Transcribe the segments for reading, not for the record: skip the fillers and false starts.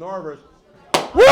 Norvers. Woo!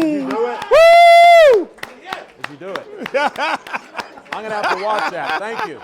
Did you do it? Woo! Did you do it? I'm going to have to watch that. Thank you.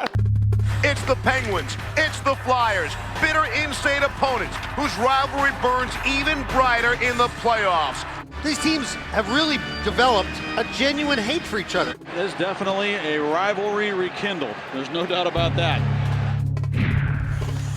It's the Penguins, it's the Flyers, bitter in-state opponents whose rivalry burns even brighter in the playoffs. These teams have really developed a genuine hate for each other. There's definitely a rivalry rekindled. There's no doubt about that.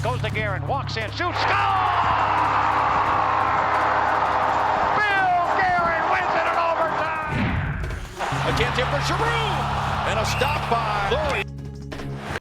Goes to Guerin, walks in, shoots, score! Bill Guerin wins it in overtime! Attempt here for Giroux, and a stop by Louis.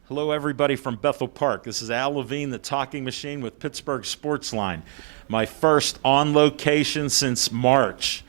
Hello, everybody from Bethel Park. This is Al Levine, the Talking Machine with Pittsburgh Sportsline. My first on location since March.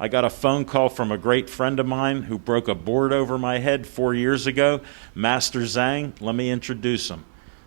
I got a phone call from a great friend of mine who broke a board over my head 4 years ago, Master Zhang. Let me introduce him.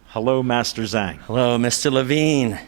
Hello, Master Zhang. Hello, Mr. Levine.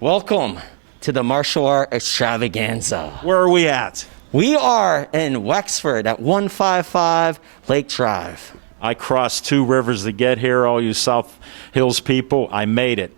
Welcome to the martial art extravaganza. Where are we at? We are in Wexford at 155 Lake Drive. I crossed 2 rivers to get here, all you South Hills people. I made it.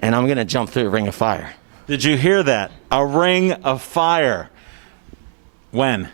And I'm going to jump through a ring of fire. Did you hear that? A ring of fire. When?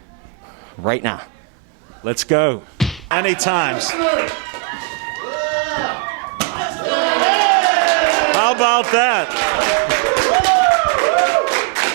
Right now. Let's go. Many times. How about that?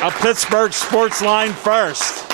A Pittsburgh sports line first.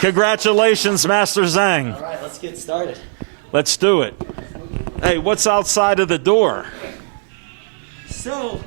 Congratulations, Master Zhang. All right, let's get started. Let's do it. Hey, what's outside of the door? So,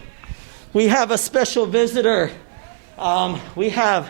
we have a special visitor. We have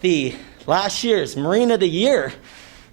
the last year's Marine of the Year,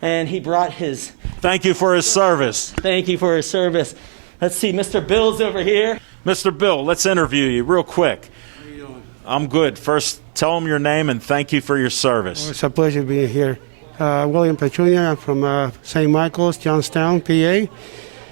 and he brought his... Thank you for his service. Thank you for his service. Let's see, Mr. Bill's over here. Mr. Bill, let's interview you real quick. How you doing? I'm good. First, tell him your name and thank you for your service. Oh, it's a pleasure being here. William Petrunia, I'm from St. Michael's, Johnstown, PA.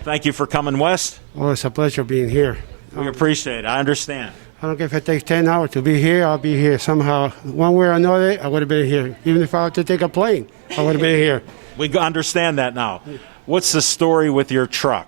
Thank you for coming west. Oh, it's a pleasure being here. We appreciate it. I understand. I don't care if it takes 10 hours to be here, I'll be here somehow. One way or another, I would have been here. Even if I had to take a plane, I would have been here. We understand that now. What's the story with your truck?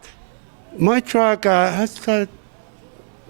My truck, I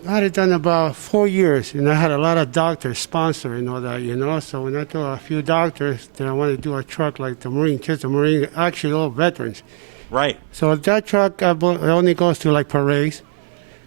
had it done about 4 years, and I had a lot of doctors sponsor and all that, you know. So when I told a few doctors that I wanted to do a truck like the Marine, kids, the Marine, actually all veterans. Right. So that truck only goes to like parades,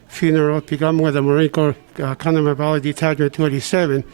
funeral, because I'm with the Marine Corps Condom Valley Detachment 287,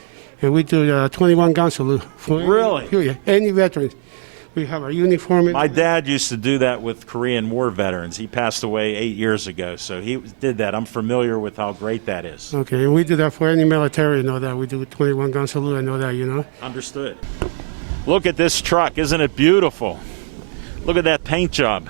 and we do the 21 gun salute. For Really? Any veterans. We have our uniform. My dad used to do that with Korean War veterans. He passed away 8 years ago, so he did that. I'm familiar with how great that is. Okay, and we do that for any military, you know that. We do 21 gun salute, I know that, you know. Understood. Look at this truck. Isn't it beautiful? Look at that paint job.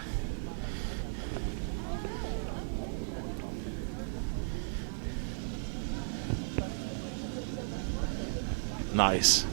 Nice.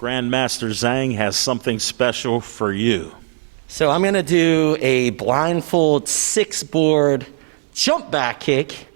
Grandmaster Zhang has something special for you. So I'm going to do a blindfold 6-board jump back kick,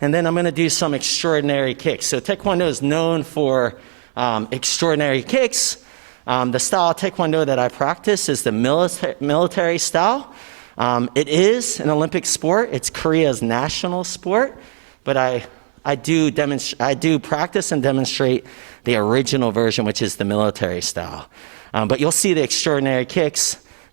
and then I'm going to do some extraordinary kicks. So Taekwondo is known for extraordinary kicks. The style of Taekwondo that I practice is the military style. It is an Olympic sport. It's Korea's national sport, but I do practice and demonstrate the original version, which is the military style. But you'll see the extraordinary kicks,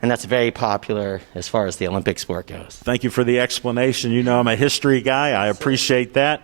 and that's very popular as far as the Olympic sport goes. Thank you for the explanation. You know I'm a history guy. I appreciate that.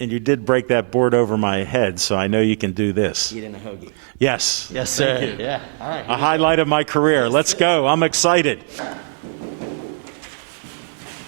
And you did break that board over my head, so I know you can do this. Eat in a hoagie. Yes. Yes, sir. Thank you. Yeah. All right. A highlight of my career. Let's go. I'm excited.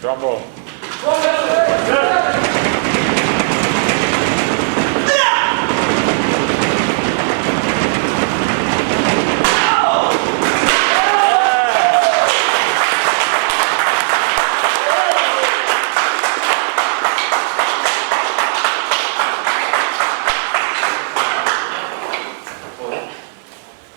Drum roll.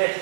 Okay.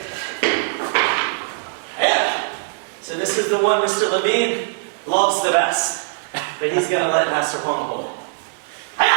Yeah. So this is the one Mr. Levine loves the best, but he's gonna let Master Huang hold it. Hiya!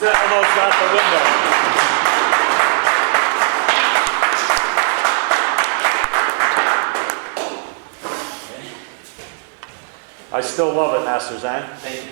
That almost out the window. I still love it, Master Zhang. Thank you.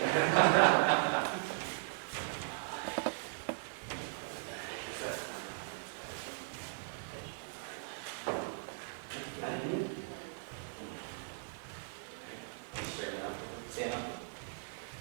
Stand up.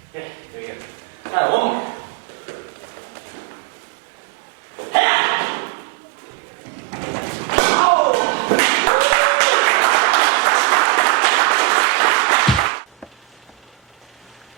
Okay, there you go. All right, one more.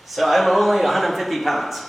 So I'm only 150 pounds.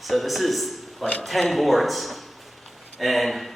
So this is like 10 boards. And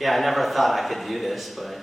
yeah, I never thought I could do this, but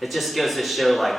it just goes to show like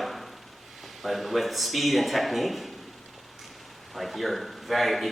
with speed and technique, like you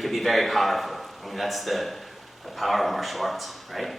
could be very powerful. I mean, that's the power of martial arts, right?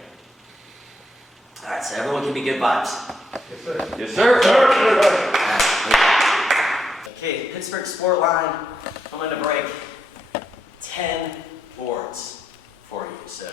All right, so everyone can be good vibes. Yes, sir. Okay, Pittsburgh Sport Line, I'm gonna break 10 boards for you, so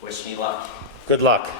wish me luck. Good luck.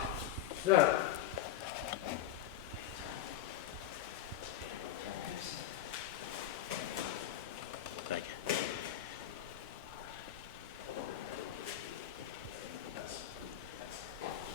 Yeah. Thank you.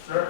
Sure.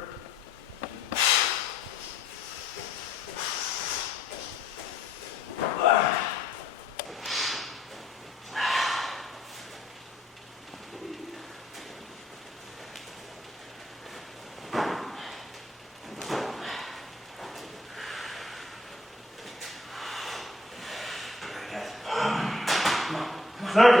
Sir.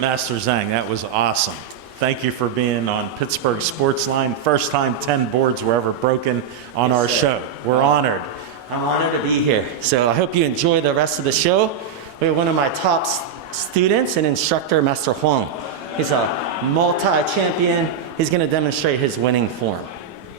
Master Zhang, that was awesome. Thank you for being on Pittsburgh Sports Line. First time 10 boards were ever broken on our show. We're honored. I'm honored to be here. So I hope you enjoy the rest of the show. We have one of my top students and instructor, Master Huang. He's a multi-champion. He's gonna demonstrate his winning form.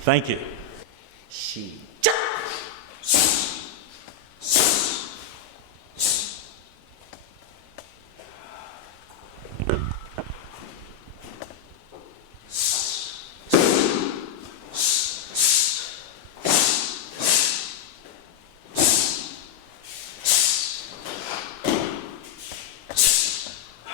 Thank you. She.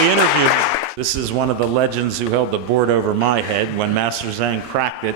Interview me. This is one of the legends who held the board over my head when Master Zhang cracked it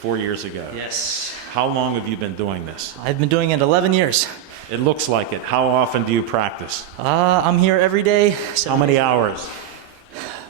4 years ago. Yes. How long have you been doing this? I've been doing it 11 years. It looks like it. How often do you practice? I'm here every day. How many hours?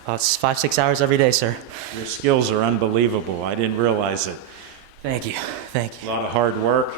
About 5-6 hours every day, sir. Your skills are unbelievable. I didn't realize it. Thank you. Thank you. A lot of hard work.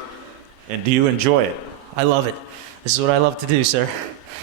And do you enjoy it? I love it. This is what I love to do, sir.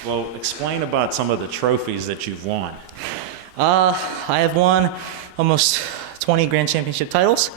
Well, explain about some of the trophies that you've won. I have won almost 20 Grand Championship titles,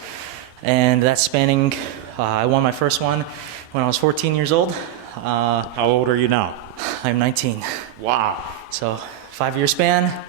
and that's spanning, I won my first one when I was 14 years old. How old are you now? I'm 19. Wow. So 5-year span,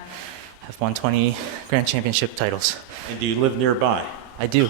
I've won 20 Grand Championship titles. And do you live nearby? I do.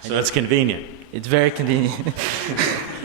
So that's convenient. It's very convenient.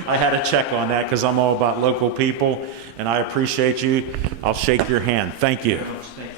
I had to check on that because I'm all about local people, and I appreciate you. I'll shake your hand. Thank you.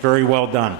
Very well done.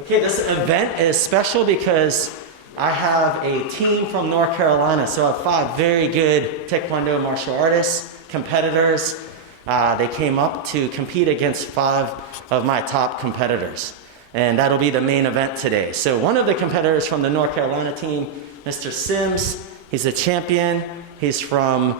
Okay, this event is special because I have a team from North Carolina. So I have 5 very good Taekwondo martial artists, competitors. They came up to compete against 5 of my top competitors. And that'll be the main event today. So one of the competitors from the North Carolina team, Mr. Sims, he's a champion. He's from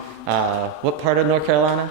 what part of North Carolina?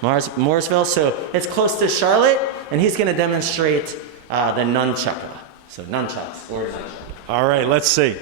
Mooresville. So it's close to Charlotte, and he's going to demonstrate the nunchaka. So nunchucks, or nunchucks. All right, let's see.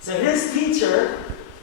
So his teacher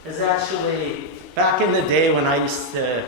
is actually back in the day when I used to,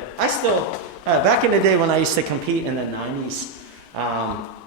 back in the day when I used to compete in the 90s.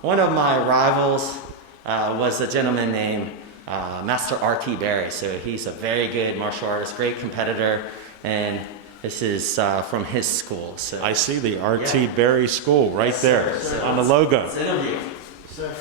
One of my rivals was a gentleman named Master R.T. Berry. So he's a very good martial artist, great competitor, and this is from his school. So I see the R.T. Berry School right there on the logo.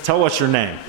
Tell us your name.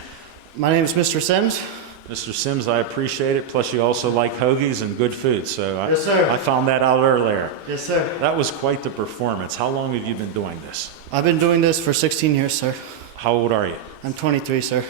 My name is Mr. Sims. Mr. Sims, I appreciate it. Plus, you also like hoagies and good food. So Yes, sir. I found that out earlier. Yes, sir. That was quite the performance. How long have you been doing this? I've been doing this for 16 years, sir. How old are you? I'm 23, sir.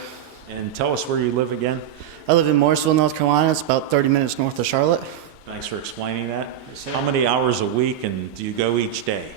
And tell us where you live again. I live in Mooresville, North Carolina. It's about 30 minutes north of Charlotte. Thanks for explaining that. How many hours a week and do you go each day?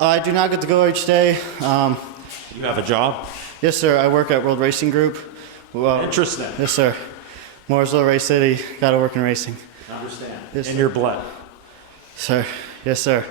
I do not get to go each day. You have a job? Yes, sir. I work at World Racing Group. Well, Interesting. yes, sir. Mooresville, Race City. Got to work in racing. I understand. Yes, In sir. your blood. Sir. Yes, sir.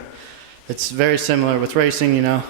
It's very similar with racing, you know.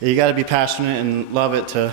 You got to be passionate and love it to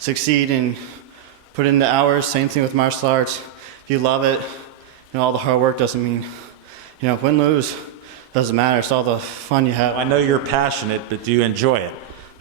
succeed and put in the hours. Same thing with martial arts. If you love it, you know, all the hard work doesn't mean, you know, win, lose, doesn't matter. It's all the fun you have. I know you're passionate, but do you enjoy it?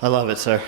I love it, sir.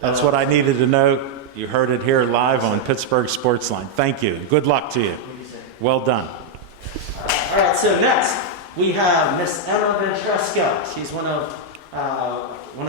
That's what I needed to know. You heard it here live on Pittsburgh Sportsline. Thank you. Good luck to you. Well done. All right, so next we have Miss Emma Ventresca. She's one of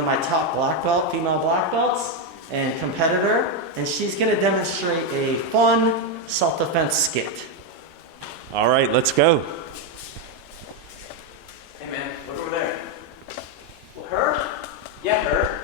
my top black belt, female black belts, and competitor, and she's going to demonstrate a fun self-defense skit. All right, let's go. Hey man, look over there. Well, her? Yeah, her.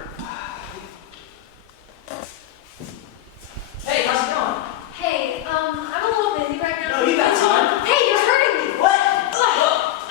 Hey, how's it going? Hey, I'm a little busy right now. No, you got time. Hey, you're hurting me. What?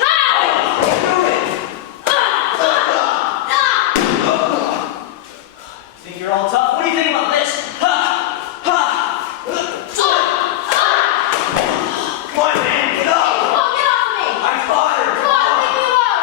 Hi! Think you're all tough? What do you think about this? Ha! Ha! Come on, man, get up! Come on, get off of me! I caught her! Come on, leave me alone!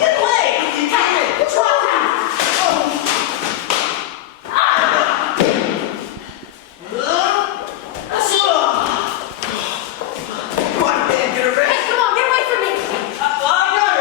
Get away! Hey, what's wrong with you? Come on, man, get her ready. Hey, come on, get away from me! I got her!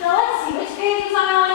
Now let's see, which page was I on?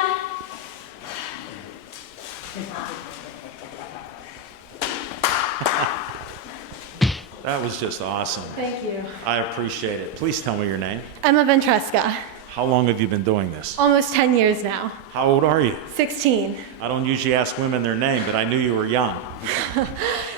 That was just awesome. Thank you. I appreciate it. Please tell me your name. Emma Ventresca. How long have you been doing this? Almost 10 years now. How old are you? 16. I don't usually ask women their name, but I knew you were young.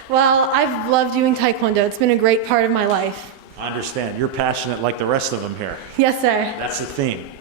Well, I've loved doing Taekwondo. It's been a great part of my life. I understand. You're passionate like the rest of them here. Yes, sir. That's the theme.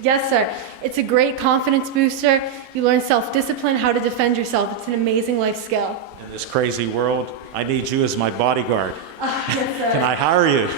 Yes, sir. It's a great confidence booster. You learn self-discipline, how to defend yourself. It's an amazing life skill. In this crazy world, I need you as my bodyguard. Yes, sir. Can I hire you?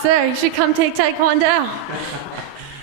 Sir, you should come take Taekwondo.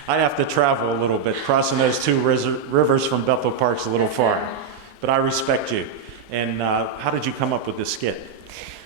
I'd have to travel a little bit. Crossing those two rivers from Bethel Park's a little far. But I respect you. And how did you come up with this skit?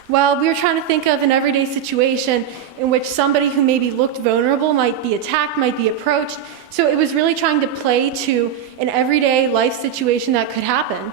Well, we were trying to think of an everyday situation in which somebody who maybe looked vulnerable might be attacked, might be approached. So it was really trying to play to an everyday life situation that could happen.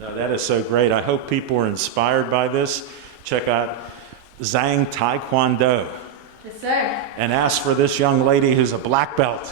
No, that is so great. I hope people are inspired by this. Check out Zhang Taekwondo. Yes, sir. And ask for this young lady who's a black belt.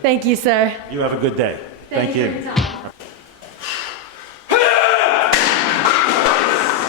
Thank you, sir. You have a good day. Thank you. For your time.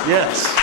Yes.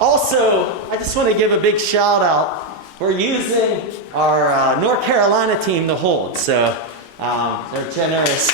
Also, I just want to give a big shout out. We're using our North Carolina team to hold, so they're generous.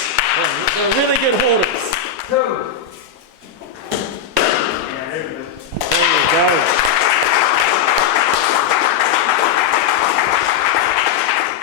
They're really good holders. There you go.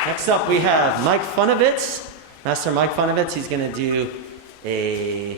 Next up, we have Mike Funovitz, Master Mike Funovitz. He's going to do a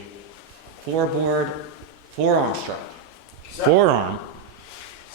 four-board forearm strike. Forearm.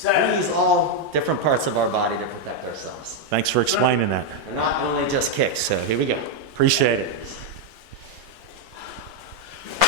We use all different parts of our body to protect ourselves. Thanks for explaining that. They're not only just kicks, so here we go. Appreciate it. All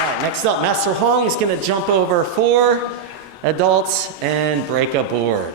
right, next up, Master Hong is going to jump over 4 adults and break a board.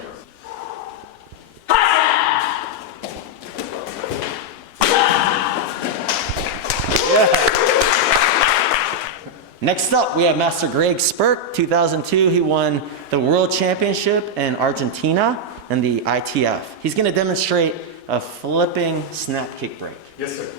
Next up, we have Master Greg Spurk, 2002. He won the World Championship in Argentina and the ITF. He's going to demonstrate a flipping snap kick break. Yes, sir.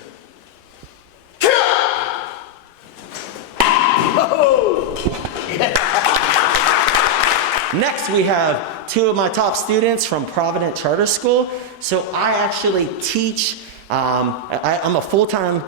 Next, we have 2 of my top students from Provident Charter School. So I actually teach, I'm a full-time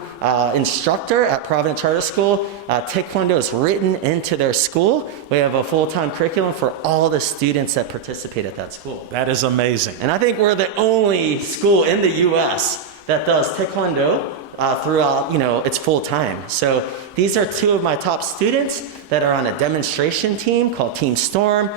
instructor at Provident Charter School. Taekwondo is written into their school. We have a full-time curriculum for all the students that participate at that school. That is amazing. And I think we're the only school in the U.S. that does Taekwondo throughout, it's full-time. So these are 2 of my top students that are on a demonstration team called Team Storm,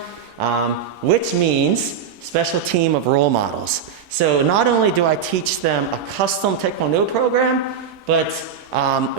which means special team of role models. So not only do I teach them a custom Taekwondo program, but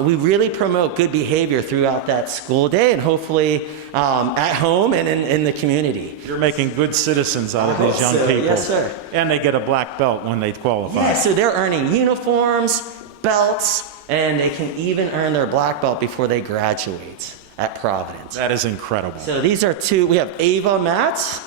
we really promote good behavior throughout that school day and hopefully at home and in the community. You're making good citizens out of these young people. Yes, sir. And they get a black belt when they qualify. Yeah, so they're earning uniforms, belts, and they can even earn their black belt before they graduate at Providence. That is incredible. So these are 2, we have Ava Matz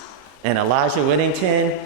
and Elijah Whittington.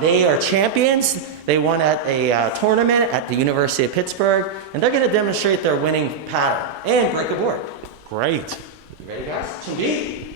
They are champions. They won at a tournament at the University of Pittsburgh, and they're going to demonstrate their winning pattern and break a board. Great. You ready, guys? Chumbi.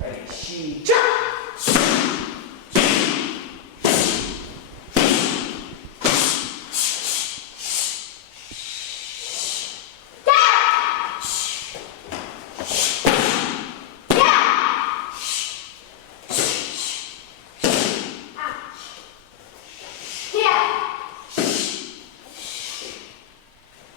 Ready, she,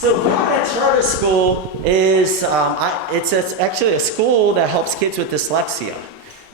So Provident Charter School is, it's actually a school that helps kids with dyslexia.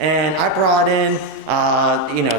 And I brought in,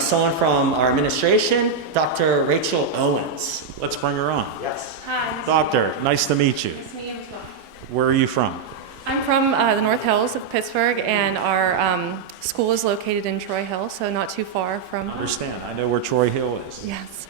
someone from our administration, Dr. Rachel Owens. Let's bring her on. Yes. Hi. Doctor, nice to meet you. Nice to meet you as well. Where are you from? I'm from the North Hills of Pittsburgh, and our school is located in Troy Hill, so not too far from. I understand. I know where Troy Hill is. Yes.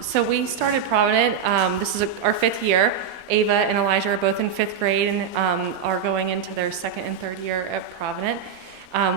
So we started Provident. This is our 5th year. Ava and Elijah are both in 5th grade and are going into their 2nd and 3rd year at Provident.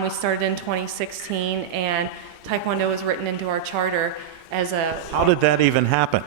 We started in 2016, and Taekwondo was written into our charter as a... How did that even happen?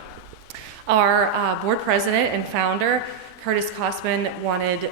Our board president and founder Curtis Kosman wanted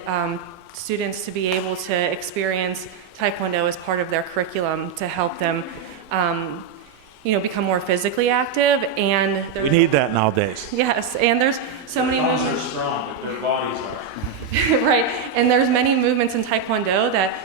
students to be able to experience Taekwondo as part of their curriculum to help them, become more physically active. And We need that nowadays. yes, and there's so many Moms movements. are strong, but their bodies are. Right, and there's many movements in Taekwondo that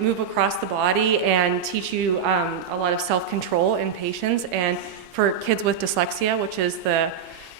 move across the body and teach you a lot of self-control and patience. And for kids with dyslexia, which is the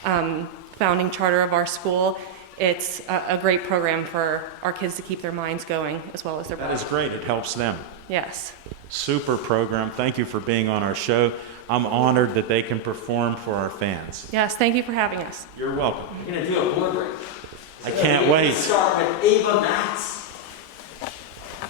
founding charter of our school, it's a great program for our kids to keep their minds going as well as their That bodies. is great. It helps them. Yes. Super program. Thank you for being on our show. I'm honored that they can perform for our fans. Yes, thank you for having us. You're welcome. We're going to do a board break. I can't wait. Start with Ava Matz.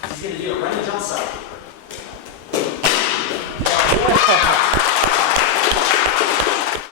She's going to do a running jump side.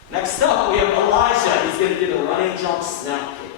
Next up, we have Elijah. He's going to do the running jump snap kick.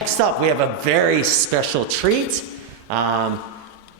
Next up, we have a very special treat. An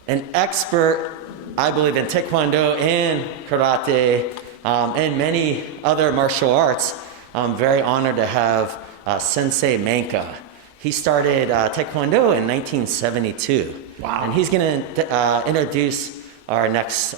expert, I believe, in Taekwondo and Karate and many other martial arts. I'm very honored to have Sensei Manka. He started Taekwondo in 1972. Wow. And he's going to introduce our next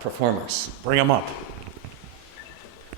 performers. Bring them up.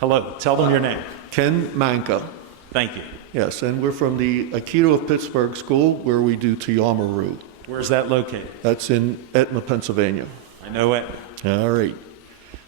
Hello. Tell them your name. Ken Manka. Thank you. Yes, and we're from the Aikido of Pittsburgh School, where we do Tuyamaru. Where's that located? That's in Etna, Pennsylvania. I know it. All right.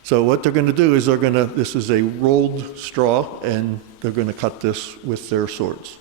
So what they're going to do is this is a rolled straw, and they're going to cut this with their swords.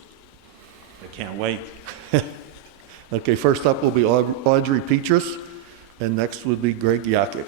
I can't wait. Okay, first up will be Audrey Petrus, and next would be Greg Yakic.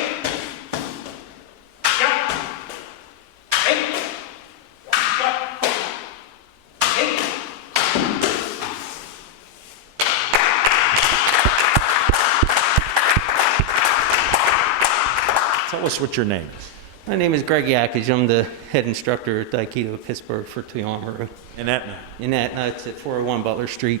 Tell us what your name is. My name is Greg Yakic. I'm the head instructor at Aikido of Pittsburgh for Tuyamaru. In Etna? In Etna. It's at 401 Butler Street.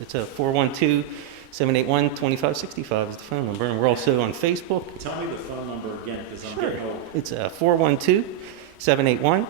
It's a 412-781-2565 is the phone number. And we're also on Facebook. Tell me the phone number again, because I'm getting old. It's 412-781-2565.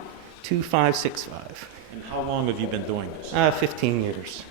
And how long have you been doing this? 15 years.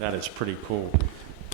That is pretty cool.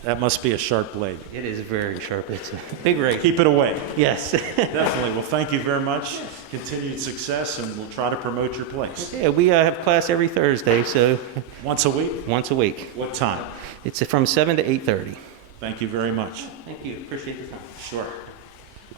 That must be a sharp blade. It is very sharp. It's a big rake. Keep it away. Yes. Definitely. Well, thank you very much. Continued success, and we'll try to promote your place. Yeah, we have class every Thursday, so. Once a week? Once a week. What time? It's from 7 to 8:30. Thank you very much. Thank you. Appreciate the time. Sure.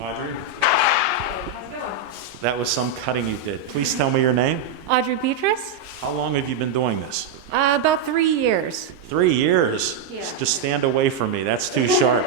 Audrey? That was some cutting you did. Please tell me your name. Audrey Petrus. How long have you been doing this? About 3 years. 3 years? Yeah. Just stand away from me. That's too sharp.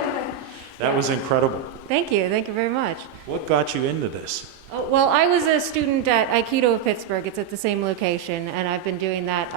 That was incredible. Thank you very much. What got you into this? Oh, well, I was a student at Aikido of Pittsburgh. It's at the same location, and I've been doing that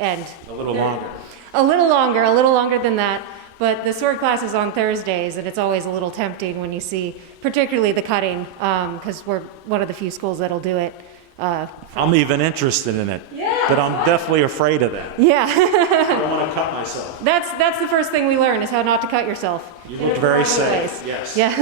and A little longer. a little longer than that. But the sword class is on Thursdays, and it's always a little tempting when you see, particularly the cutting, because we're one of the few schools that'll do it. I'm even interested in it, but I'm definitely afraid of that. Yeah. I don't want to cut myself. That's the first thing we learn is how not to cut yourself. You look very safe. Yes. Yeah.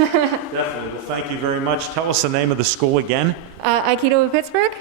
Definitely. Well, thank you very much. Tell us the name of the school again. Aikido of Pittsburgh.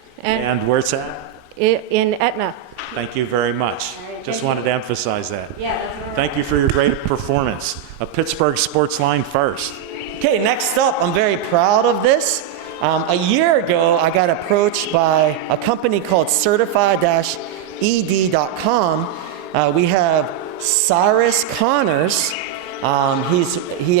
And where it's at? In Etna. Thank you very much. Just wanted to emphasize that. Yeah, that's all right. Thank you for your great performance. A Pittsburgh Sports Line first. Okay, next up, I'm very proud of this. A year ago, I got approached by a company called Certified-ED.com. We have Cyrus Connors. He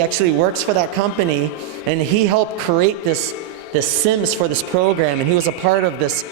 actually works for that company, and he helped create this Sims for this program, and he was a part of this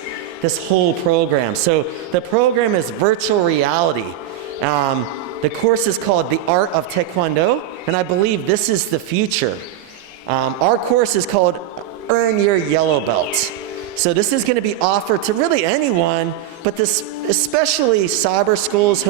whole program. So the program is virtual reality. The course is called The Art of Taekwondo, and I believe this is the future. Our course is called Earn Your Yellow Belt. So this is going to be offered to really anyone, but especially cyber schools,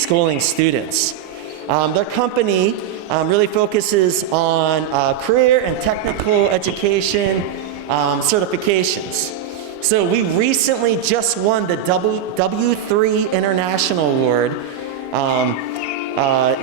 schooling students. Their company really focuses on career and technical education certifications. So we recently just won the W3 International Award,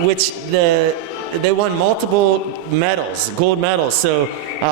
which they won multiple medals, gold medals. So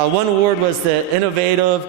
one award was the Innovative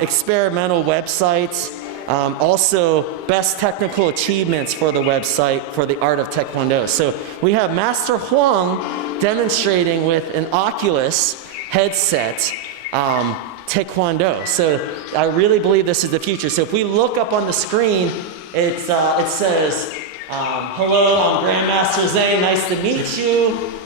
Experimental Websites, also Best Technical Achievements for the website for the Art of Taekwondo. So we have Master Huang demonstrating with an Oculus headset Taekwondo. So I really believe this is the future. So if we look up on the screen, it says, hello, I'm Grandmaster Zhang, nice to meet you.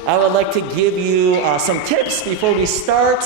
I would like to give you some tips before we start.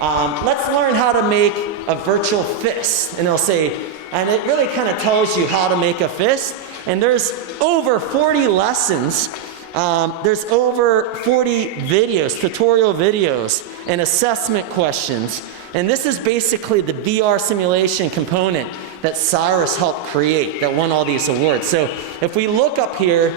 Let's learn how to make a virtual fist. And it'll say, and it really kind of tells you how to make a fist. And there's over 40 lessons. There's over 40 videos, tutorial videos, and assessment questions. And this is basically the VR simulation component that Cyrus helped create, that won all these awards. So if we look up here,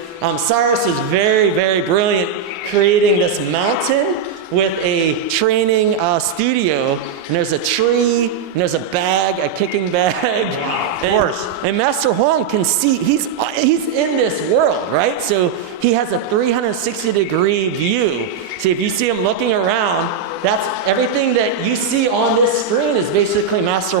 Cyrus was very, very brilliant creating this mountain with a training studio, and there's a tree, and there's a bag, a kicking bag. Wow, of course. And Master Huang can see, he's in this world, right? So he has a 360-degree view. See, if you see him looking around, that's everything that you see on this screen is basically Master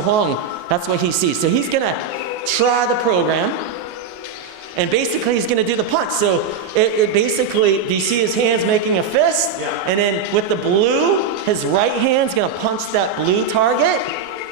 Huang. That's what he sees. So he's gonna try the program, and basically he's gonna do the punch. So it basically, do you see his hands making a fist? Yeah. And then with the blue, his right hand's gonna punch that blue target,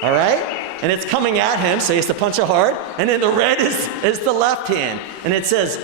all right? And it's coming at him, so he has to punch it hard. And then the red is the left hand. And it says,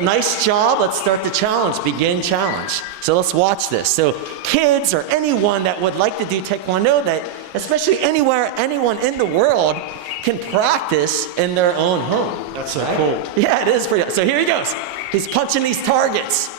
nice job, let's start the challenge, begin challenge. So let's watch this. So kids or anyone that would like to do Taekwondo, that especially anywhere, anyone in the world can practice in their own home. That's so cool. Yeah, it is pretty. So here he goes. He's punching these targets.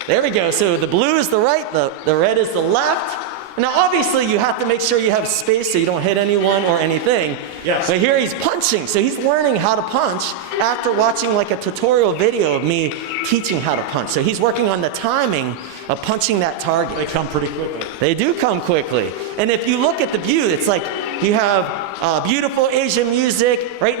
There we go. So the blue is the right, the red is the left. Now obviously you have to make sure you have space so you don't hit anyone or anything. Yes. But here he's punching. So he's learning how to punch after watching like a tutorial video of me teaching how to punch. So he's working on the timing of punching that target. They come pretty quickly. They do come quickly. And if you look at the view, it's like you have beautiful Asian music. Right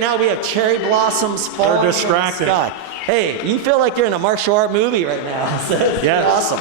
now we have cherry blossoms falling They're distracting. from the sky. Hey, you feel like you're in a martial art movie right now. So it's yes. awesome.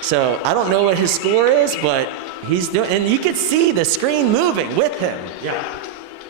So I don't know what his score is, but he's doing, and you can see the screen moving with him. Yeah.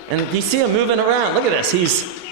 And you see him moving around. Look at this. He's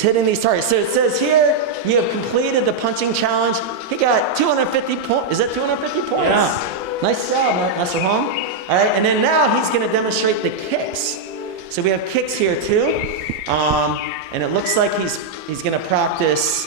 hitting these targets. So it says here, you have completed the punching challenge. He got 250 points. Is that 250 points? Yeah. Nice job, Master Huang. All right, and then now he's going to demonstrate the kicks. So we have kicks here too, and it looks like he's going to practice.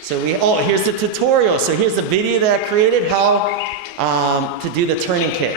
So here's the tutorial. So here's the video that I created, how to do the turning kick.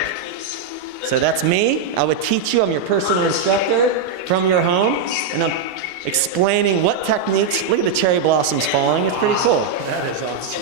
So that's me. I would teach you. I'm your personal instructor from your home, and I'm explaining what techniques. Look at the cherry blossoms falling. It's pretty cool. That is awesome.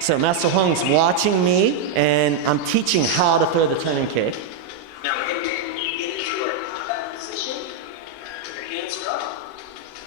So Master Huang's watching me, and I'm teaching how to throw the turning kick. Now get into your combat position. Put your hands up.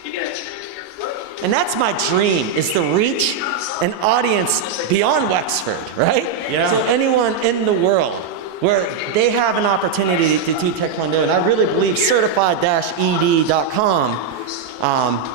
You're gonna turn your foot. And that's my dream, is to reach an audience beyond Wexford, right? Yeah. So anyone in the world where they have an opportunity to do Taekwondo, and I really believe certified-ed.com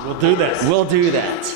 will do that. Will do that.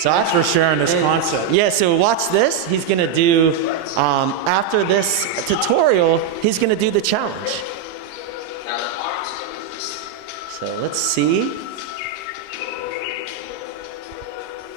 So thanks for sharing this concept. Yeah, so watch this. He's going to do, after this tutorial, he's going to do the challenge. So let's see.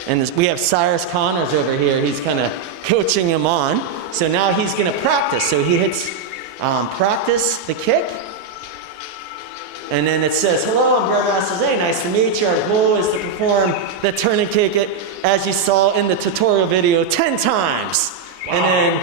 And we have Cyrus Connors over here. He's kind of coaching him on. So now he's going to practice. So he hits practice the kick. And then it says, hello, I'm Grandmaster Zhang. Nice to meet you. Our goal is to perform the turning kick as you saw in the tutorial video 10 times. Wow. And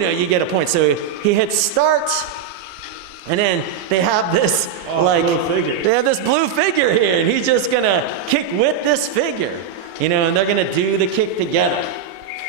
then, you get a point. So he hits start. And then they have this, they have this blue figure here. And he's just going to kick with this figure. And they're going to do the kick together.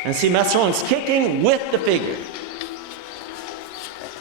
And see, Master Huang's kicking with the figure.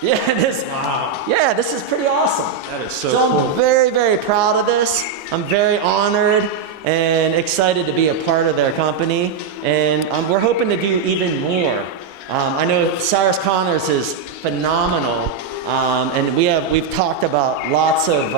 Yeah, this is pretty awesome. That is so cool. I'm very, very proud of this. I'm very honored and excited to be a part of their company. And we're hoping to do even more. I know Cyrus Connors is phenomenal, and we've talked about lots of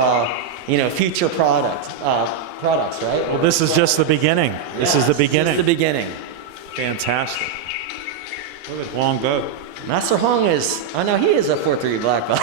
future products, right? Well, this is just the beginning. This is the beginning. This is the beginning. Fantastic. Look at Long Goat. Master Hong I know he is a 4-3 black belt,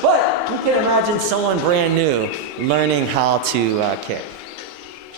but you can imagine someone brand new learning how to kick.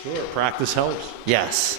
Sure, practice helps. Yes.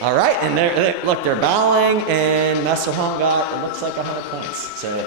All right, and they're bowing, and Master Hong got, it looks like 100 points. So,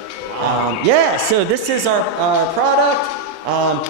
so this is our product.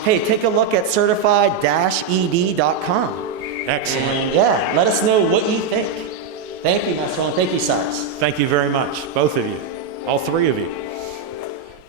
Hey, take a look at certified-ed.com. Excellent. And let us know what you think. Thank you, Master Hong. Thank you, Cyrus. Thank you very much, both of you, all three of you.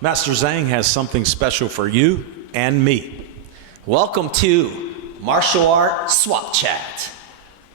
Master Zhang has something special for you and me. Welcome to Martial Art Swap Chat.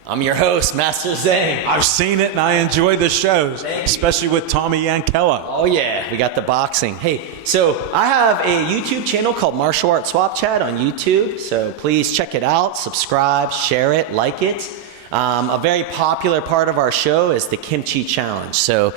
I'm your host, Master Zhang. I've seen it and I enjoy the shows, especially with Tommy Yankella. Oh yeah, we got the boxing. Hey, so I have a YouTube channel called Martial Art Swap Chat on YouTube, so please check it out, subscribe, share it, like it. A very popular part of our show is the Kimchi Challenge. So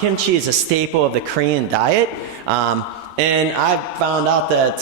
kimchi is a staple of the Korean diet, and I found out that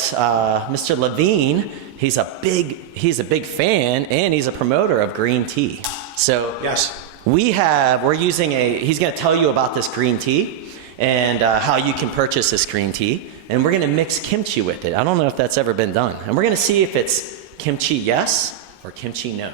Mr. Levine, he's a big fan and he's a promoter of green tea. So yes, we're using he's going to tell you about this green tea and how you can purchase this green tea, and we're going to mix kimchi with it. I don't know if that's ever been done, and we're going to see if it's kimchi yes or kimchi no.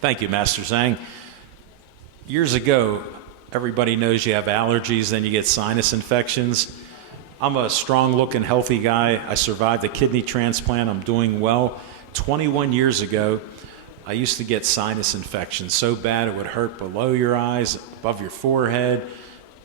Thank you, Master Zhang. Years ago, everybody knows you have allergies, then you get sinus infections. I'm a strong-looking, healthy guy. I survived a kidney transplant. I'm doing well. 21 years ago, I used to get sinus infections so bad it would hurt below your eyes, above your forehead.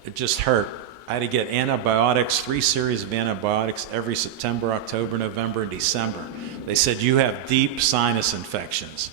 It just hurt. I had to get antibiotics, 3 series of antibiotics every September, October, November, and December. They said, you have deep sinus infections.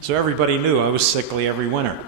So everybody knew I was sickly every winter.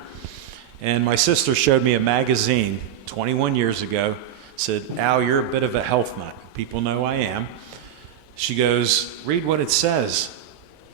And my sister showed me a magazine 21 years ago, said, Al, you're a bit of a health nut. People know I am. She goes, read what it says.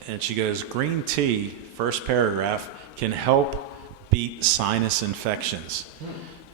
And she goes, green tea, first paragraph, can help beat sinus infections.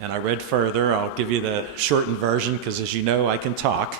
And I read further. I'll give you the shortened version because, as you know, I can talk.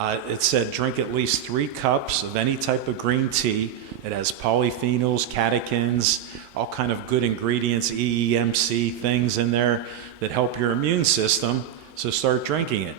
It said drink at least 3 cups of any type of green tea. It has polyphenols, catechins, all kind of good ingredients, EEMC things in there that help your immune system. So start drinking it.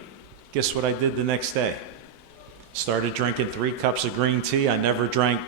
Guess what I did the next day? Started drinking 3 cups of green tea. I never drank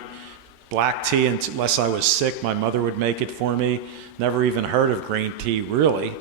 black tea unless I was sick. My mother would make it for me. Never even heard of green tea, really,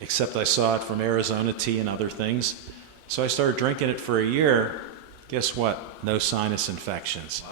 except I saw it from Arizona Tea and other things. So I started drinking it for a year. Guess what? No sinus infections.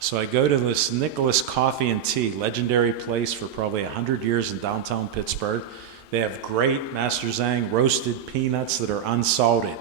So I go to this Nicholas Coffee and Tea, legendary place for probably 100 years in downtown Pittsburgh. They have great, Master Zhang, roasted peanuts that are unsalted.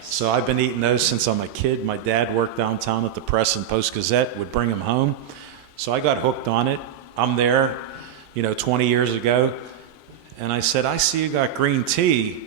So I've been eating those since I'm a kid. My dad worked downtown at the Press and Post Gazette, would bring them home. So I got hooked on it. I'm there, 20 years ago. And I said, I see you got green tea.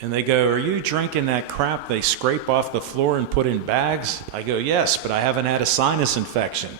And they go, are you drinking that crap they scrape off the floor and put in bags? I go, yes, but I haven't had a sinus infection.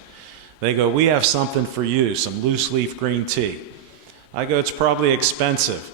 They go, we have something for you, some loose leaf green tea. I go, it's probably expensive.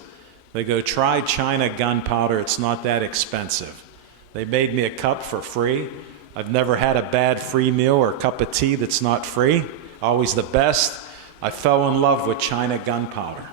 They go, try China gunpowder, it's not that expensive. They made me a cup for free. I've never had a bad free meal or cup of tea that's not free. Always the best. I fell in love with China gunpowder.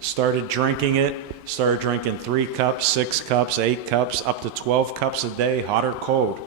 Started drinking it, started drinking 3 cups, 6 cups, 8 cups, up to 12 cups a day, hot or cold.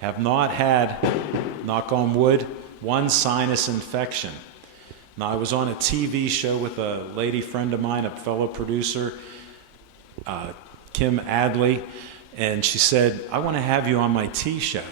Have not had, knock on wood, 1 sinus infection. Now, I was on a TV show with a lady friend of mine, a fellow producer, Kim Adley, and she said, I want to have you on my tea show.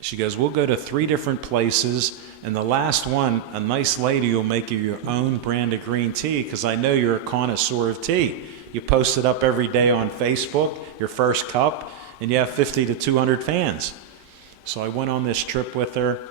She goes, we'll go to 3 different places, and the last one, a nice lady will make you your own brand of green tea, because I know you're a connoisseur of tea. You post it up every day on Facebook, your first cup, and you have 50 to 200 fans. So I went on this trip with her,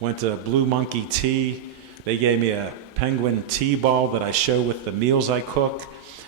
went to Blue Monkey Tea. They gave me a penguin tea ball that I show with the meals I cook.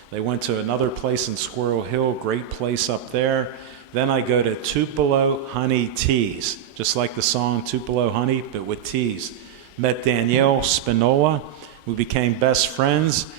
They went to another place in Squirrel Hill, great place up there. Then I go to Tupelo Honey Teas, just like the song Tupelo Honey, but with teas. Met Danielle Spinola. We became best friends.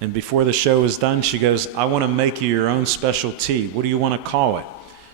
And before the show was done, she goes, I want to make you your own special tea. What do you want to call it?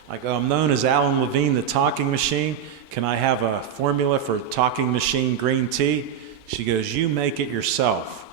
I go, I'm known as Alan Levine, the talking machine. Can I have a formula for talking machine green tea? She goes, you make it yourself.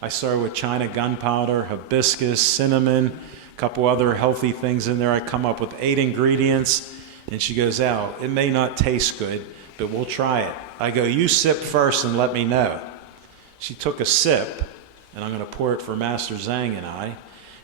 I started with China gunpowder, hibiscus, cinnamon, a couple other healthy things in there. I come up with 8 ingredients. And she goes, Al, it may not taste good, but we'll try it. I go, you sip first and let me know. She took a sip, and I'm going to pour it for Master Zhang and I.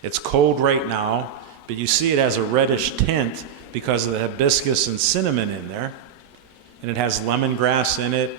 It's cold right now, but you see it has a reddish tint because of the hibiscus and cinnamon in there. And it has lemongrass in it,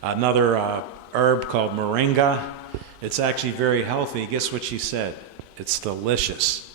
another herb called moringa. It's actually very healthy. Guess what she said? It's delicious.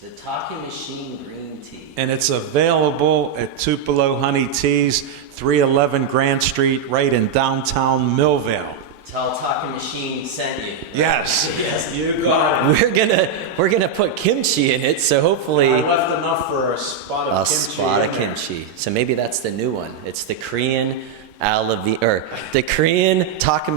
The Talking Machine Green Tea. And it's available at Tupelo Honey Teas, 311 Grant Street, right in downtown Millvale. Tell Talking Machine sent you. Right? Yes. Yes. You got it. We're gonna put kimchi in it, so hopefully I left enough for a spot of kimchi. A spot of kimchi. So maybe that's the new one. It's the Korean the Korean Talking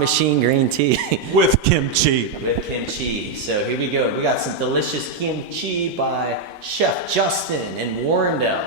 Machine Green Tea. With kimchi. With kimchi. So here we go. We got some delicious kimchi by Chef Justin in Warrendale.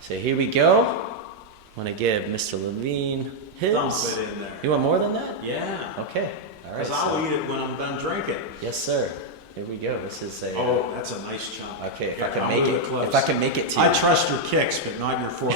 So here we go. I want to give Mr. Levine his. Dump it in there. You want more than that? Yeah. Okay. All right. Because I'll eat it when I'm done drinking. Yes, sir. Here we go. This is a. Oh, that's a nice chunk. Okay, if Here, I can I'll make move it. close. If I can make it to you. I trust your kicks, but not your fork.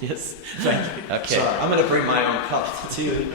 Yes. Thank you. Okay. Sorry. I'm gonna bring my own cup too,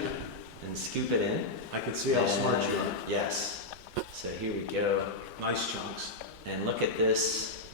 and scoop it in. I can see how smart you are. Yes. So here we go. Nice chunks. And look at this.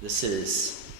This is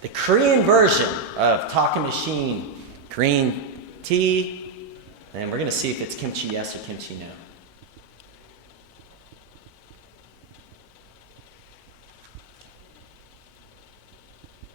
the Korean version of Talking Machine Green Tea. And we're gonna see if it's kimchi yes or kimchi no.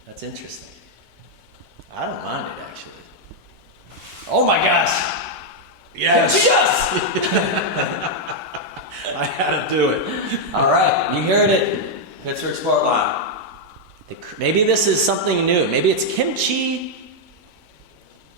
That's interesting. I don't mind it, actually. Oh my gosh! Yes! Yes! I had to do it. All right, you heard it. Pittsburgh Sport Line. Maybe this is something new. Maybe it's kimchi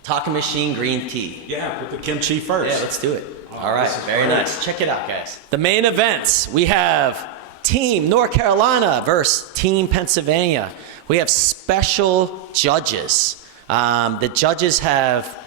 Talking Machine Green Tea. Yeah, put the kimchi first. Yeah, let's do it. Oh, all right, very great. nice. Check it out, guys. The main events. We have Team North Carolina versus Team Pennsylvania. We have special judges. The judges have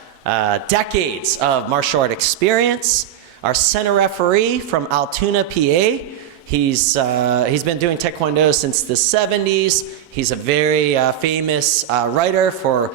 decades of martial art experience. Our center referee from Altoona, PA, he's been doing Taekwondo since the 70s. He's a very famous writer for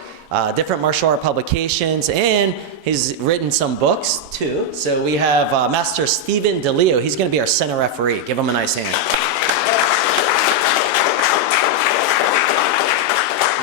different martial art publications, and he's written some books too. So we have Master Stephen DeLeo. He's going to be our center referee. Give him a nice hand.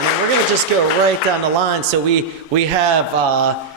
And we're going to just go right down the line. So we have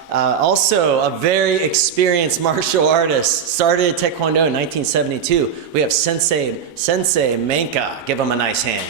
also a very experienced martial artist. Started Taekwondo in 1972. We have Sensei Menka. Give him a nice hand.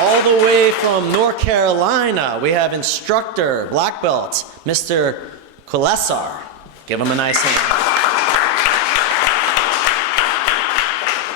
All the way from North Carolina, we have instructor, black belt, Mr. Kulesar. Give him a nice hand.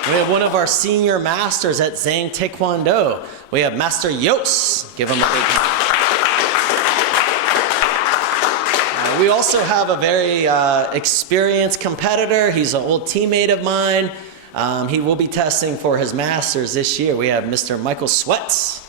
We have one of our senior masters at Zhang Taekwondo. We have Master Yos. Give him a big hand. We also have a very experienced competitor. He's an old teammate of mine. He will be testing for his masters this year. We have Mr. Michael Sweats.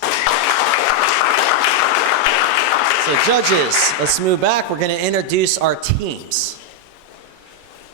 So judges, let's move back. We're going to introduce our teams.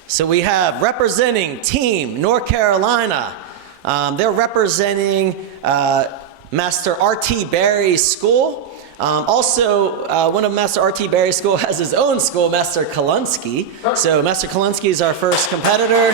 So we have representing Team North Carolina. They're representing Master R.T. Barry's school. Also, one of Master R.T. Barry's school has his own school, Master Kalunsky. So Master Kalunsky is our first competitor.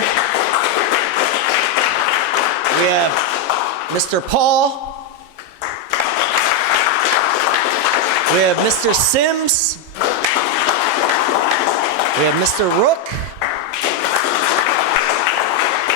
We have Mr. Paul. We have Mr. Sims. We have Mr. Rook.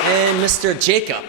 And Mr. Jacob.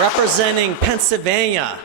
Representing Pennsylvania,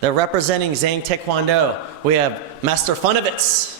they're representing Zhang Taekwondo. We have Master Funovitz.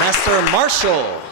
Master Marshall.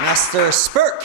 Master Spurk,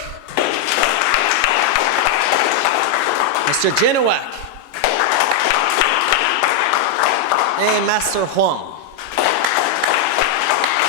Mr. Janowak, and Master Huang.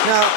Now,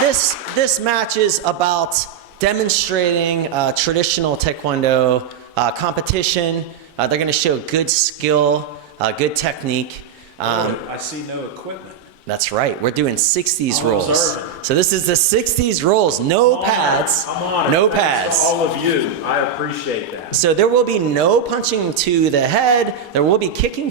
this match is about demonstrating traditional Taekwondo competition. They're going to show good skill, good technique. I see no equipment. That's right. We're doing 60s I'm rolls. observing. So this is the 60s rolls. No pads. I'm on it. No Thanks pads. to all of you. I appreciate that. So there will be no punching to the head. There will be kicking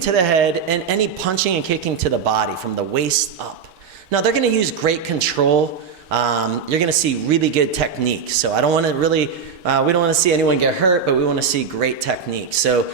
to the head and any punching and kicking to the body from the waist up. Now they're going to use great control. You're going to see really good technique. So I don't want to really, we don't want to see anyone get hurt, but we want to see great technique. So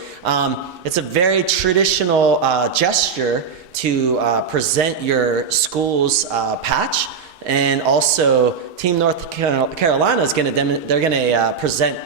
it's a very traditional gesture to present your school's patch, and also Team North Carolina is going to they're going to present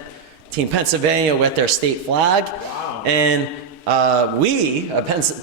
Team Pennsylvania with their state flag, and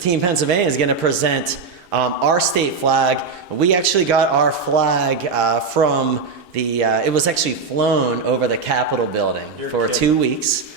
Team Pennsylvania is going to present our state flag. We actually got our flag from the. It was actually flown over the Capitol building for 2 weeks.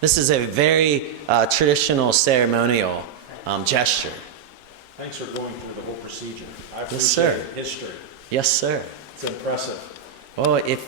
This is a very traditional ceremonial gesture. Thanks for going through the whole procedure. I appreciate Yes, sir. it. History. Yes, sir. It's impressive. Well, if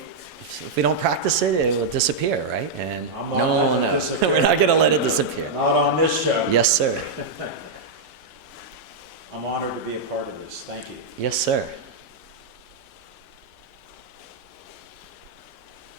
we don't practice it, it will disappear, right? And I'm not no one will letting it know. disappear. We're not going to let it disappear. Not on this show. Yes, sir. I'm honored to be a part of this. Thank you. Yes, sir.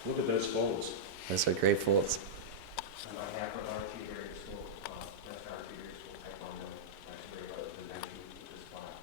Look at those folds. Those are great folds. On behalf of our T-Grade School, that's our T-Grade School Taekwondo, I'd like to present you with this plaque.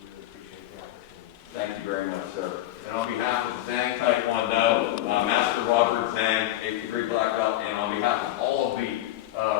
We really appreciate the opportunity. Thank you very much, sir. And on behalf of Zhang Taekwondo, Master Robert Zhang, 8th degree black belt, and on behalf of all of the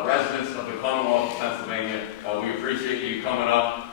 residents of the Commonwealth of Pennsylvania, we appreciate you coming up,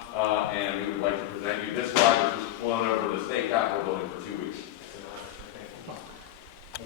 and we would like to present you this flag, which was flown over the state capitol building for 2 weeks.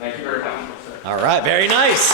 Thank you very much. All right, very nice.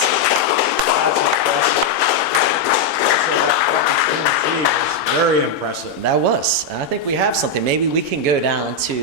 Very impressive. That was. And I think we have something. Maybe we can go down to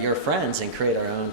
your friends and create our own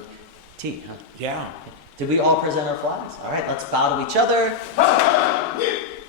tea. Huh? Yeah. Did we all present our flags? All right, let's bow to each other.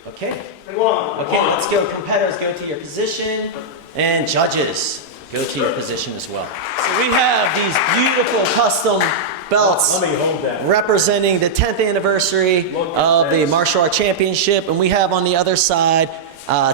Okay. Okay, let's go. Competitors, go to your position. And judges, go to your position as well. So we have these beautiful custom belts Let me hold that. representing the 10th anniversary of the Martial Arts Championship. And we have on the other side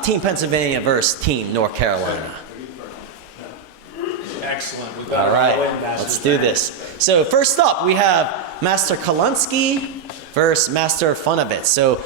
Team Pennsylvania versus Team North Carolina. Excellent. We've got All it right, all in, Master let's do Zhang. this. So first up, we have Master Kolunsky versus Master Funovitz. So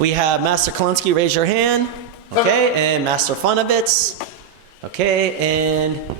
we have Master Kolunsky, raise your hand. Okay, and Master Funovitz. Okay, and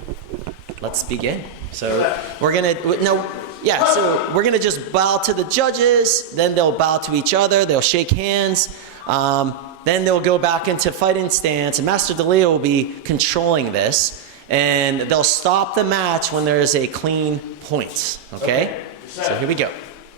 let's begin. So we're gonna, so we're gonna just bow to the judges, then they'll bow to each other, they'll shake hands, then they'll go back into fighting stance, and Master DeLeo will be controlling this, and they'll stop the match when there is a clean point, okay? So here we go.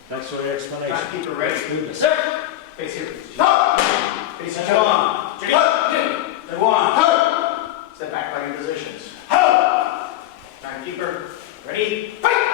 Thanks for the explanation. Keep it ready. Let's do this. Face here. Face each other. Step one. Step back by your positions. Timekeeper. Ready? Fight!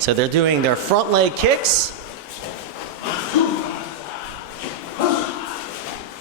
So they're doing their front leg kicks,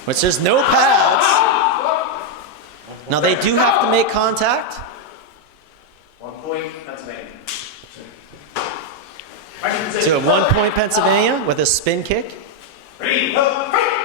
which there's no pads. Now they do have to make contact. 1 point, Pennsylvania. So at 1 point Pennsylvania with a spin kick. Ready? Fight!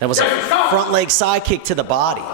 That was a front leg side kick to the body.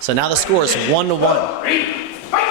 So now the score is 1-1. Ready? Fight!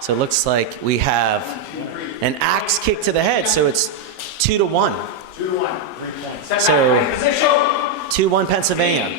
So it looks like we have an axe kick to the head, so it's 2-1. 2-1. 3 points. Step So, back, ready, position. 2-1 Pennsylvania.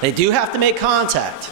They do have to make contact.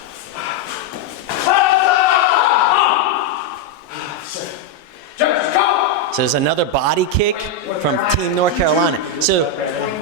So there's another body kick from Team North Carolina. So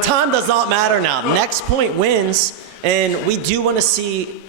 time does not matter now. Next point wins, and we do want to see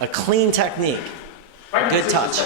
a clean technique, a good touch.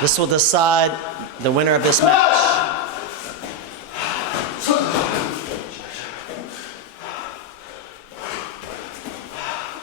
This will decide the winner of this match.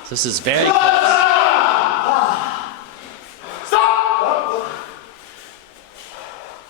This is very close.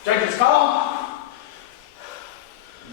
Judges call.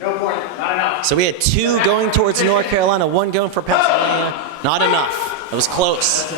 No point. Not enough. So we had 2 going towards North Carolina, 1 going for Pennsylvania. Not enough. It was close.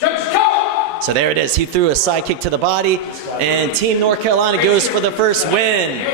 Judges call. So there it is. He threw a side kick to the body, and Team North Carolina goes for the first win.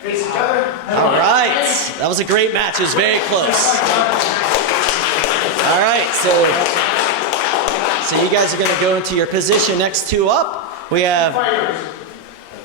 Face each other. All right. That was a great match. It was very close. All right. So you guys are going to go into your position. Next 2 up, we have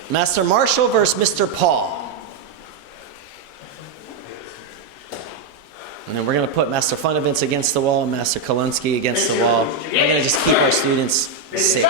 Master Marshall versus Mr. Paul. And then we're going to put Master Funovitz against the wall and Master Kolonsky against the wall. We're going to just keep our students safe.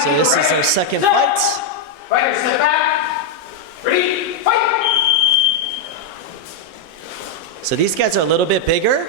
So this is our second fight. Fighters, step back. Ready, fight. So these guys are a little bit bigger.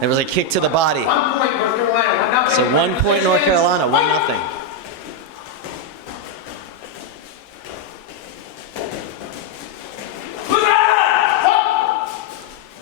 There was a kick to the body. 1 point, North Carolina. 1-0. So 1 point North Carolina, 1-0.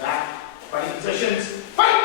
Back, fighting positions, fight!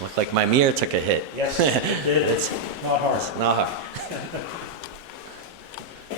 Looked like my mirror took a hit. Yes, it did. It's not hard. It's not hard.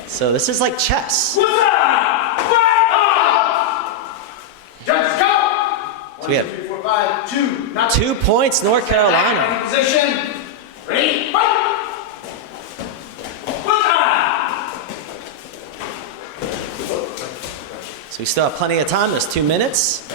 So this is like chess. Judges go! So we have 1, 2, 3, 4, 5, 2, not 2 points, North Carolina. Fighting position, ready, fight! So we still have plenty of time. There's 2 minutes.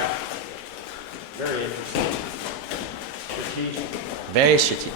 Very interesting. Strategic. Very strategic.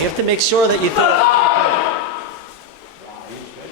You have to make sure that you throw it.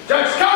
Judges go!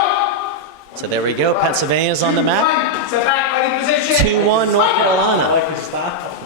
So there we go. Pennsylvania's on the map. Step back, fighting position. 2-1 North I Carolina. like his style.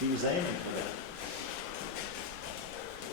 He was aiming for that.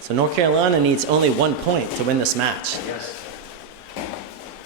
So North Carolina needs only 1 point to win this match. Yes.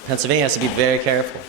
Pennsylvania has to be very careful.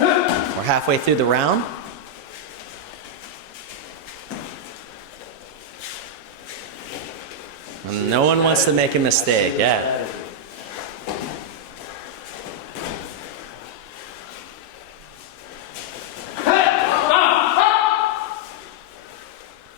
We're halfway through the round. And no one wants to make a mistake. Yeah.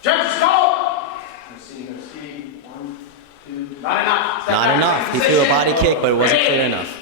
Judges call! Not enough. Not enough. He threw a body kick, but it wasn't clear enough.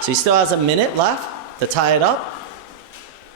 So he still has a minute left to tie it up,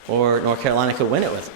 or North Carolina could win it with it.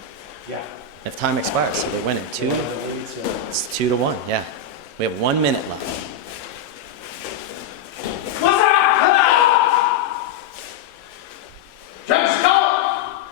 Yeah. If time expires, so they win it. It's 2-1. Yeah. We have 1 minute left. Judges call!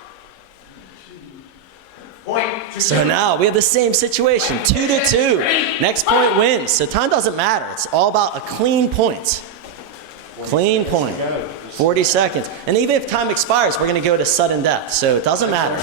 Point. So now we have the same situation, 2-2. Next point wins. So time doesn't matter. It's all about a clean point. Clean point. 40 seconds. And even if time expires, we're going to go to sudden death. So it doesn't matter.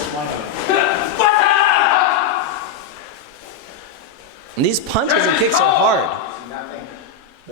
And these punches and kicks are hard.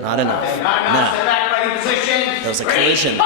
Not enough. Step No. back, fighting position. There was a collision.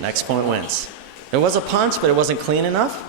Next point wins. There was a punch, but it wasn't clean enough.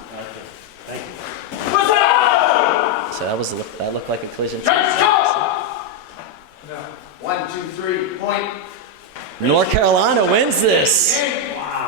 So that looked like a collision. Judges call! 1, 2, 3, point. North Carolina wins this.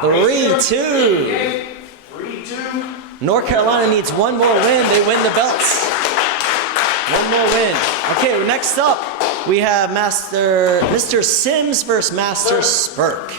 3-2. 3-2. North Carolina needs 1 more win. They win the belts. 1 more win. Okay, next up we have Mr. Sims versus Master Spurk.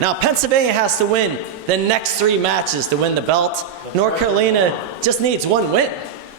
Now Pennsylvania has to win the next 3 matches to win the belt. North Carolina just needs 1 win.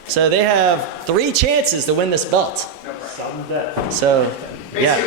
So they have 3 chances to win this belt. So, yeah.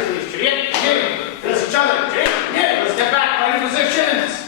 Basically, each other. Yeah, let's get back. Right in positions.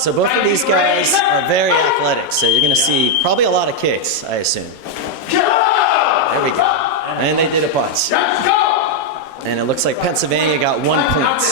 So both of these guys are very athletic, so you're going to see probably a lot of kicks, I assume. There we go. And they did a bunch. And it looks like Pennsylvania got 1 point.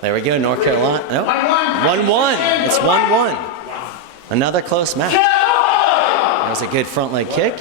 There we go, North Carolina. No, 1-1. It's 1-1. Another close match. That was a good front leg kick.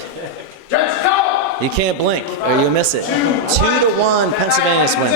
You can't blink or you miss it. 2-1, Pennsylvania's win.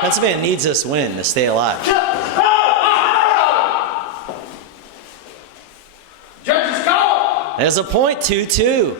Pennsylvania needs this win to stay alive. There's a point, 2-2.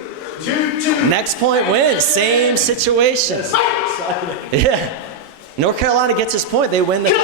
Next point wins, same situation. Yeah. North Carolina gets his point, they win the game.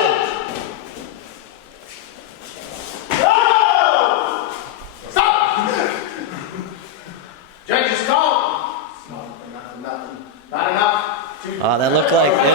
That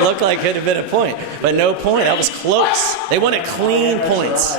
looked like it could have been a point, but no point. That was close. They wanted clean points.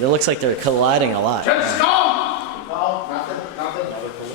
It looks like they're colliding a lot. All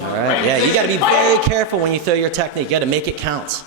right, yeah, you got to be very careful when you throw your technique. You got to make it count.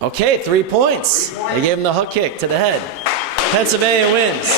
Okay, 3 points. They gave him the hook kick to the head. Pennsylvania wins.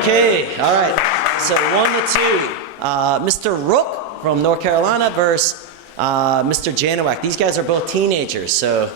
Okay, all right. So 1-2. Mr. Rook from North Carolina versus Mr. Janowak. These guys are both teenagers, so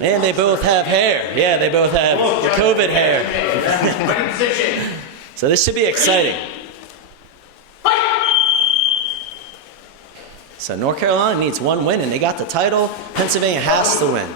man, they both have hair. Yeah, they both have COVID hair. So this should be exciting. So North Carolina needs 1 win, and they got the title. Pennsylvania has to win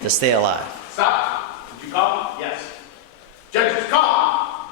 to stay alive. Stop. Did you call? Yes. Judges, call.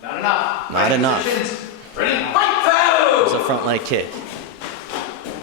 Not enough. Not enough. Ready? Fight! Foul! There's a front leg kick.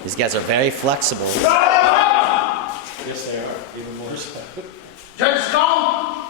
These guys are very flexible. Yes, they are. Even more so. Judges, call.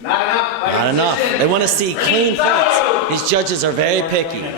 Not enough. Not enough. They want to see clean fights. These judges are very picky.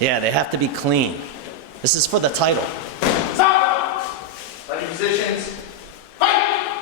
Yeah, they have to be clean. This is for the title. Stop! Fighting positions. Fight!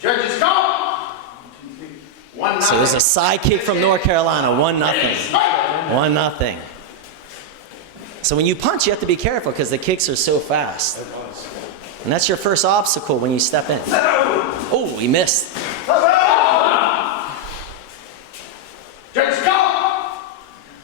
Judges, go! 1-0. So there's a side kick from North Carolina. 1-0. 1-0. So when you punch, you have to be careful because the kicks are so fast. And that's your first obstacle when you step in. Oh, he missed.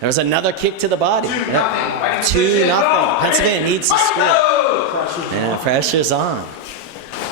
There was another kick to the body. 2-0. Pennsylvania needs to score. And pressure's on.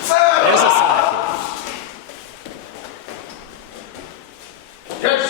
There's a side kick.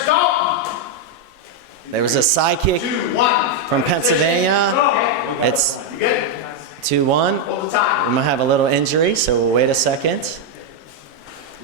There was a side kick from Pennsylvania. It's 2-1. We might have a little injury, so we'll wait a second.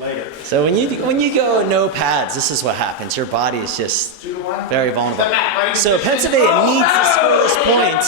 Later. So when you go no pads, this is what happens. Your body is just very vulnerable. So Pennsylvania needs to score this point.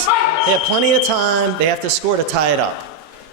They have plenty of time. They have to score to tie it up.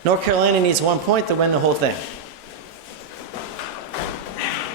North Carolina needs 1 point to win the whole thing.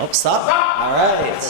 Oh, stop. All right.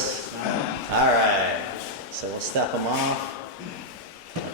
All right. So we'll step them off.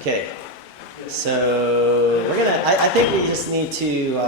Okay. So we're gonna. I think we just need to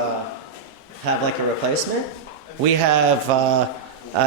have like a replacement. We have,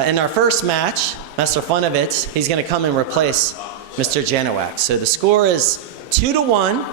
in our first match, Mr. Funovitz, he's going to come and replace Mr. Janowak. So the score is 2-1.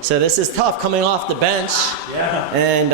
So this is tough coming off the bench. Yeah. And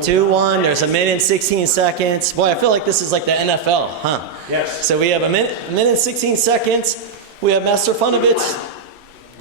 2-1, there's a minute and 16 seconds. Boy, I feel like this is like the NFL, huh? Yes. So we have a minute and 16 seconds. We have Mr. Funovitz.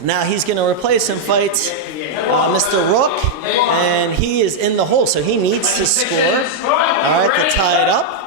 Now he's going to replace and fight Mr. Rook, and he is in the hole, so he needs to score. All right, to tie it up.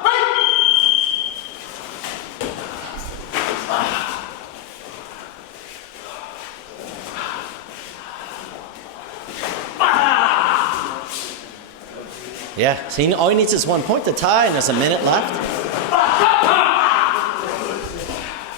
Yeah, so all he needs is 1 point to tie, and there's a minute left.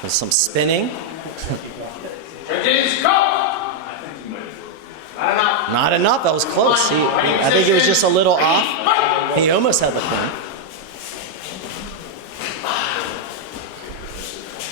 There's some spinning. Judges, go! Not Not enough. That was close. I think it was just a little off. He almost had the point.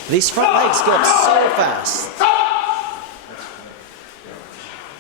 These front legs go up so fast.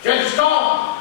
Judges call.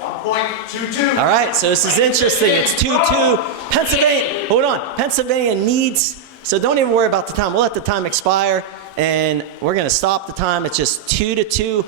1.22. All right, so this is interesting. It's 2-2. Pennsylvania, hold on. Pennsylvania needs, so don't even worry about the time. We'll let the time expire, and we're going to stop the time. It's just 2-2.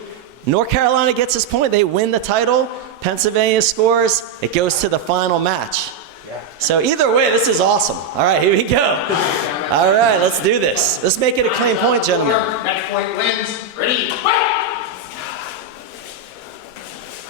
North Carolina gets this point. They win the title. Pennsylvania scores. It goes to the final match. So either way, this is awesome. All right, here we go. All right, let's do this. Let's make it a clean point, gentlemen. Match point wins. Ready?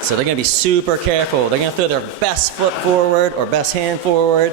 So they're going to be super careful. They're going to throw their best foot forward or best hand forward.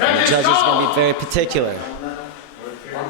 And the judges are going to be very particular. 1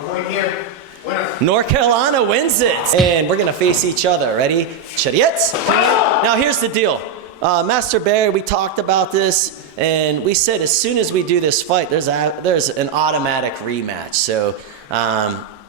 point here. Winner. North Carolina wins it. And we're going to face each other. Ready? Chariot. Now here's the deal. Master Barry, we talked about this, and we said as soon as we do this fight, there's an automatic rematch. So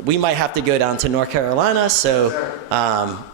we might have to go down to North Carolina. So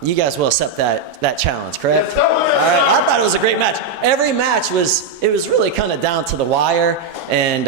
you guys will accept that challenge, correct? All right. I thought it was a great match. Every match was really kind of down to the wire, and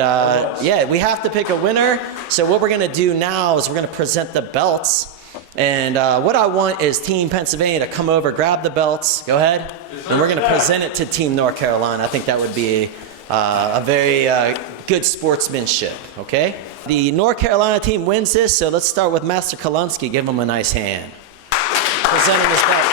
yeah, we have to pick a winner. So what we're going to do now is we're going to present the belts. And what I want is Team Pennsylvania to come over, grab the belts, go ahead, and we're going to present it to Team North Carolina. I think that would be a very good sportsmanship, okay? The North Carolina team wins this, so let's start with Master Kolonsky. Give him a nice hand. Presenting his belt.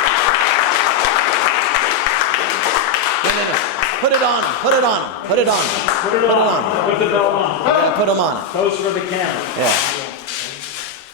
No. Put it on him. Put it on him. Put it on him. Put it on. Put the belt on. We're gonna put him on it. Pose for the camera. Yeah.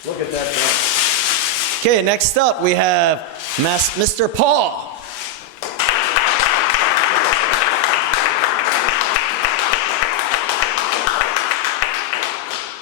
Look at that belt. Okay, next up we have Mr. Paul.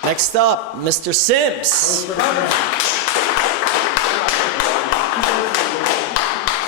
Next up, Mr. Sims.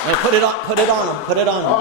Hey, put it on him. Put it on him.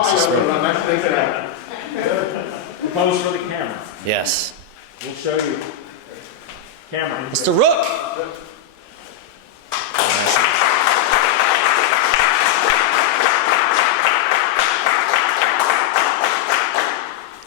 Pose for the camera. Yes. We'll show you. Camera. Mr. Rook.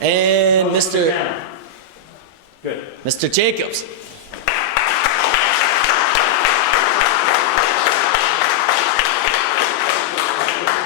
And Mr. Good. Mr. Jacobs.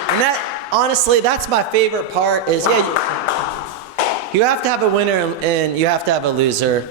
And that, honestly, that's my favorite part is, yeah, you have to have a winner and you have to have a loser.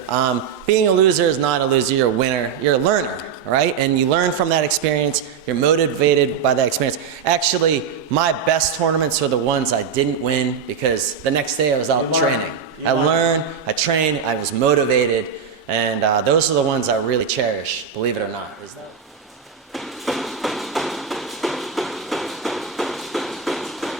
Being a loser is not a loser, you're a winner. You're a learner, right? And you learn from that experience. You're motivated by that experience. Actually, my best tournaments were the ones I didn't win because the next day I was out training. I learned, I trained, I was motivated, and those are the ones I really cherish, believe it or not.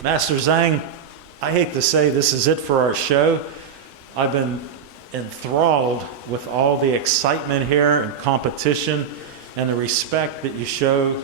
Master Zhang, I hate to say this is it for our show. I've been enthralled with all the excitement here and competition and the respect that you show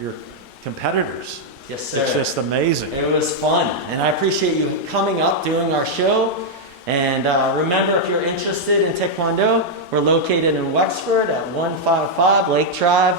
your competitors. Yes, sir. It's just amazing. It was fun, and I appreciate you coming up, doing our show. And remember, if you're interested in Taekwondo, we're located in Wexford at 155 Lake Drive,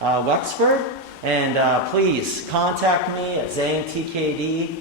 Wexford. And please contact me at zangtkd.com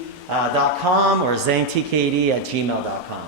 or zangtkd@gmail.com.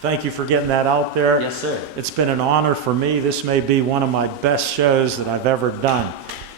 Thank you for getting that out there. Yes, sir. It's been an honor for me. This may be one of my best shows that I've ever done.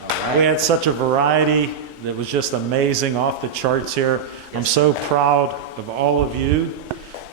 All right. We had such a variety that was just amazing, off the charts here. I'm so proud of all of you.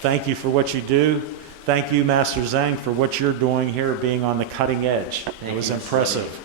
Thank you for what you do. Thank you, Master Zhang, for what you're doing here, being on the cutting edge. It was impressive.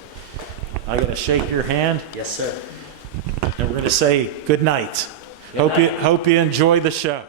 I got to shake your hand. Yes, sir. And we're going to say good night. Hope you enjoy the show.